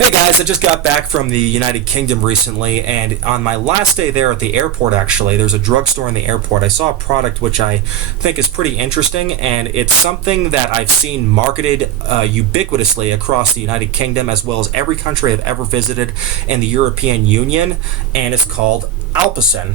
Hey guys, I just got back from the United Kingdom recently, and on my last day there at the airport, actually, there's a drugstore in the airport. I saw a product which I think is pretty interesting, and it's something that I've seen marketed ubiquitously across the United Kingdom as well as every country I've ever visited in the European Union, and it's called Alpecin.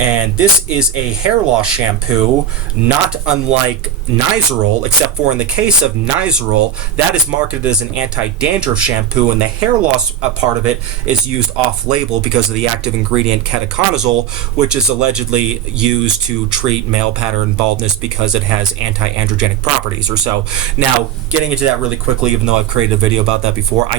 And this is a hair loss shampoo, not unlike Nizoral, except for in the case of Nizoral, that is marketed as an anti-dandruff shampoo, and the hair loss part of it is used off-label because of the active ingredient Ketoconazole, which is allegedly used to treat male pattern baldness because it has anti-androgenic properties or so. Now, getting into that really quickly, even though I've created a video about that before, I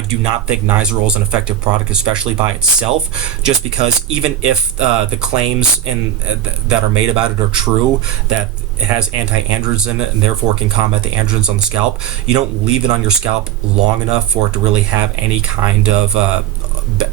do not think Nizoral is an effective product, especially by itself, just because even if the claims that are made about it are true, that it has anti-androgens in it and therefore can combat the androgens on the scalp, you don't leave it on your scalp long enough for it to really have any kind of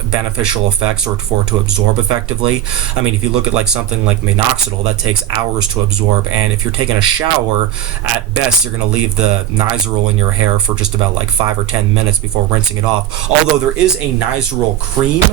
beneficial effects or for it to absorb effectively. I mean, if you look at like something like Minoxidil, that takes hours to absorb, and if you're taking a shower, at best you're going to leave the Nizoral in your hair for just about like 5 or 10 minutes before rinsing it off. Although there is a Nizoral cream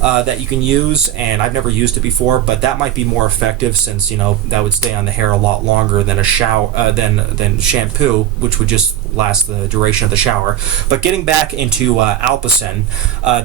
that you can use, and I've never used it before, but that might be more effective since, you know, that would stay on the hair a lot longer than a shower than shampoo, which would just last the duration of the shower. But getting back into Alpecin,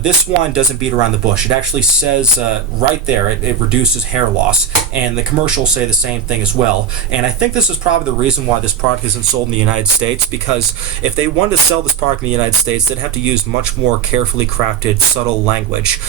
this one doesn't beat around the bush. It actually says right there it reduces hair loss, and the commercials say the same thing as well. And I think this is probably the reason why this product isn't sold in the United States, because if they wanted to sell this product in the United States, they'd have to use much more carefully crafted, subtle language,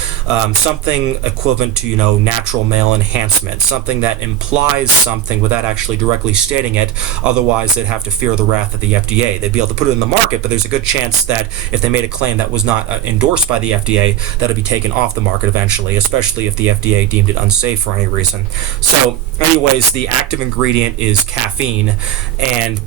something equivalent to, you know, natural male enhancement, something that implies something without actually directly stating it. Otherwise, they'd have to fear the wrath of the FDA. They'd be able to put it in the market, but there's a good chance that if they made a claim that was not endorsed by the FDA, that'll be taken off the market eventually, especially if the FDA deemed it unsafe for any reason. So anyways, the active ingredient is caffeine, and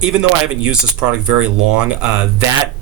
even though I haven't used this product very long, that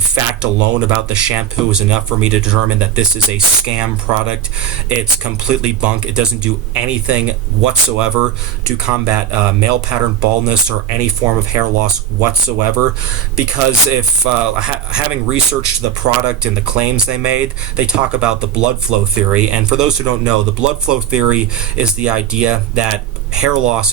fact alone about the shampoo is enough for me to determine that this is a scam product. It's completely bunk. It doesn't do anything whatsoever to combat male pattern baldness or any form of hair loss whatsoever, because if having researched the product and the claims they made, they talk about the blood flow theory, and for those who don't know, the blood flow theory is the idea that hair loss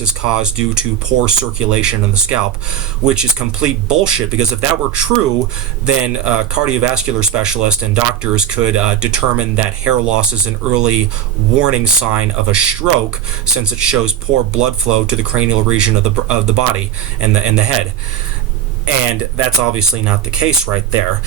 is caused due to poor circulation in the scalp, which is complete bullshit, because if that were true, then cardiovascular specialists and doctors could determine that hair loss is an early warning sign of a stroke, since it shows poor blood flow to the cranial region of the body and the head. And that's obviously not the case right there.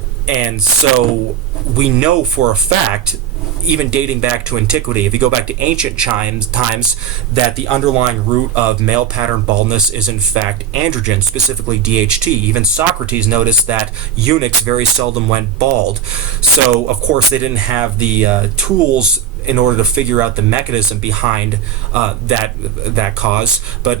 And so we know for a fact, even dating back to antiquity, if you go back to ancient times, that the underlying root of male pattern baldness is in fact androgen, specifically DHT. Even Socrates noticed that eunuchs very seldom went bald. So of course they didn't have the tools in order to figure out the mechanism behind that cause, but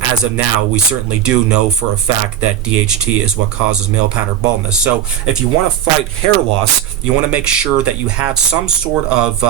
as of now, we certainly do know for a fact that DHT is what causes male pattern baldness. So if you want to fight hair loss, you want to make sure that you have some sort of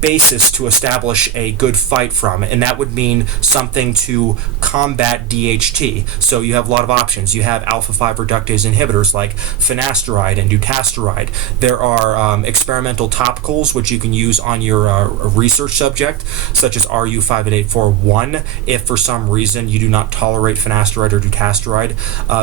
basis to establish a good fight from, and that would mean something to combat DHT. So you have a lot of options. You have alpha-5 reductase inhibitors like Finasteride and Dutasteride. There are experimental topicals which you can use on your research subject, such as RU58841, if for some reason you do not tolerate Finasteride or Dutasteride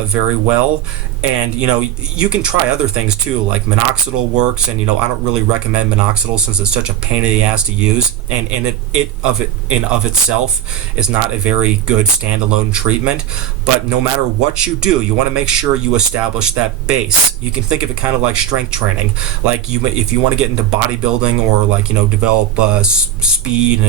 very well. And you know, you can try other things too, like Minoxidil works, and you know, I don't really recommend Minoxidil since it's such a pain in the ass to use, and it of itself is not a very good standalone treatment. But no matter what you do, you want to make sure you establish that base. You can think of it kind of like strength training. Like if you want to get into bodybuilding or like, you know, develop speed and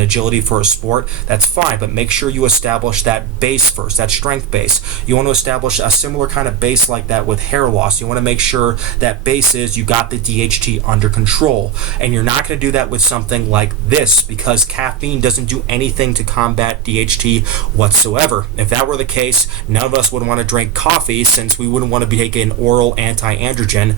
agility for a sport, that's fine, but make sure you establish that base first, that strength base. You want to establish a similar kind of base like that with hair loss. You want to make sure that base is you got the DHT under control, and you're not going to do that with something like this, because caffeine doesn't do anything to combat DHT whatsoever. If that were the case, none of us would want to drink coffee, since we wouldn't want to be taking oral anti-androgen,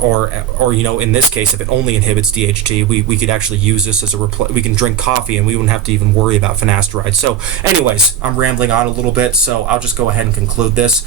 or you know, in this case, if it only inhibits DHT, we could actually use this as a we can drink coffee and we wouldn't have to even worry about finasteride. So anyways, I'm rambling on a little bit, so I'll just go ahead and conclude this.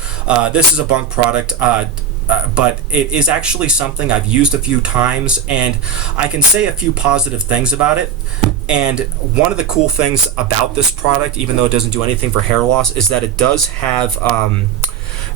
This is a bunk product. but it is actually something I've used a few times, and I can say a few positive things about it. And one of the cool things about this product, even though it doesn't do anything for hair loss, is that it does have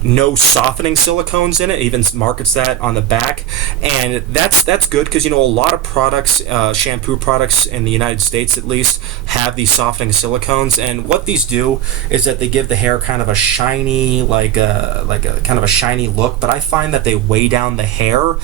no softening silicones in it. It even markets that on the back, and that's good, because a lot of products, shampoo products in the United States at least, have these softening silicones, and what these do is that they give the hair kind of a shiny, like a kind of a shiny look, but I find that they weigh down the hair,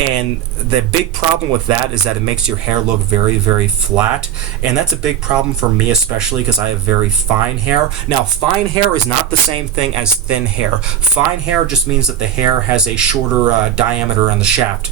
and the big problem with that is that it makes your hair look very, very flat, and that's a big problem for me, especially because I have very fine hair. Now, fine hair is not the same thing as thin hair. Fine hair just means that the hair has a shorter diameter on the shaft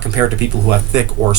compared to people who have thick or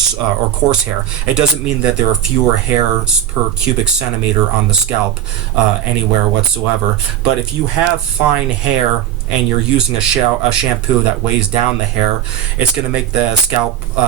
coarse hair. It doesn't mean that there are fewer hairs per cubic centimeter on the scalp anywhere whatsoever. But if you have fine hair and you're using a shampoo that weighs down the hair, it's going to make the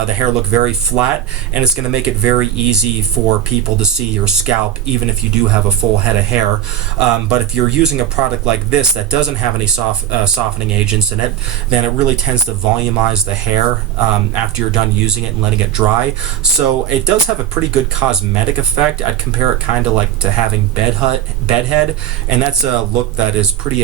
the hair look very flat, and it's going to make it very easy for people to see your scalp, even if you do have a full head of hair. But if you're using a product like this that doesn't have any softening agents in it, then it really tends to volumize the hair after you're done using it and letting it dry. So it does have a pretty good cosmetic effect. I'd compare it kind of like to having bedhead, and that's a look that is pretty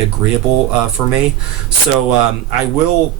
agreeable for me. So I will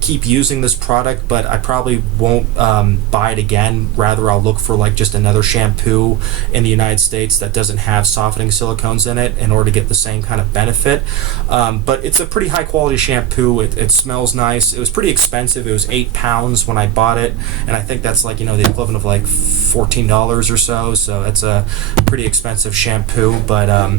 keep using this product, but I probably won't buy it again. Rather, I'll look for like just another shampoo in the United States that doesn't have softening silicones in it in order to get the same kind of benefit. But it's a pretty high quality shampoo. It smells nice. It was pretty expensive. It was £8 when I bought it, and I think that's like the equivalent of like $14 or so. So it's a pretty expensive shampoo, but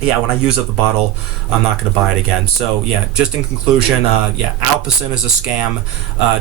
yeah, when I use up the bottle, I'm not going to buy it again. So yeah, just in conclusion, yeah, Alpecin is a scam.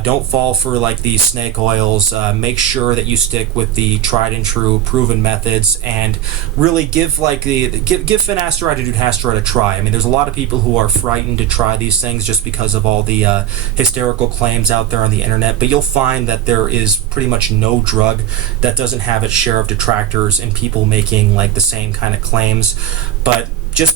Don't fall for like these snake oils. Make sure that you stick with the tried and true proven methods, and really give Finasteride and Dutasteride a try. I mean, there's a lot of people who are frightened to try these things just because of all the hysterical claims out there on the internet, but you'll find that there is pretty much no drug that doesn't have its share of detractors and people making like the same kind of claims. But just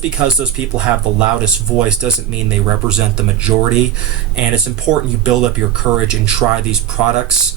because those people have the loudest voice doesn't mean they represent the majority, and it's important you build up your courage and try these products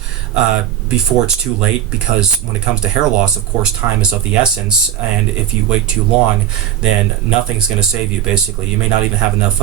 before it's too late, because when it comes to hair loss, of course, time is of the essence, and if you wait too long, then nothing's going to save you, basically. You may not even have enough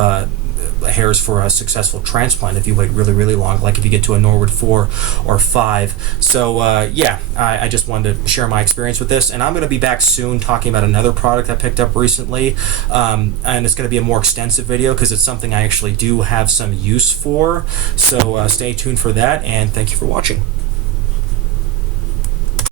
hairs for a successful transplant if you wait really, really long, like if you get to a Norwood 4 or 5. So yeah, I just wanted to share my experience with this, and I'm going to be back soon talking about another product I picked up recently, and it's going to be a more extensive video because it's something I actually do have some use for. So stay tuned for that, and thank you for watching.